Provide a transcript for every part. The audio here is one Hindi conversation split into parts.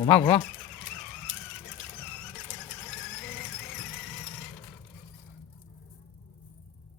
घुमा घुमा।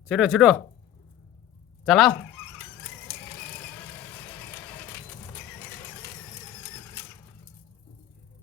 छिटो छिटो चलाओ।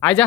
आइजा,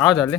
आओ जल्दी।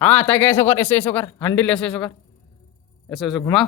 हाँ तय ऐसे कर, ऐसे कर, हंडिल ऐसे कर, ऐसे घुमाओ।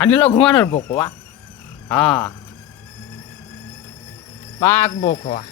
हंडिल घुमाना बोकवा। हाँ पाक बोकवा।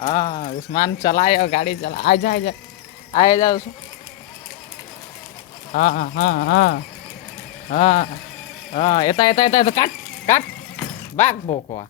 हाँ उस्मान चलाए और गाड़ी चला। आ जा आ जा उस। हाँ हाँ हाँ हाँ हाँ येता काट काट बाग बोकवा।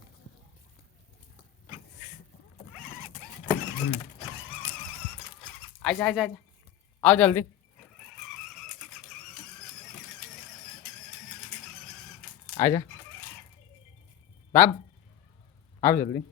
आ जा आओ जल्दी। आ जा बाब, आओ जल्दी।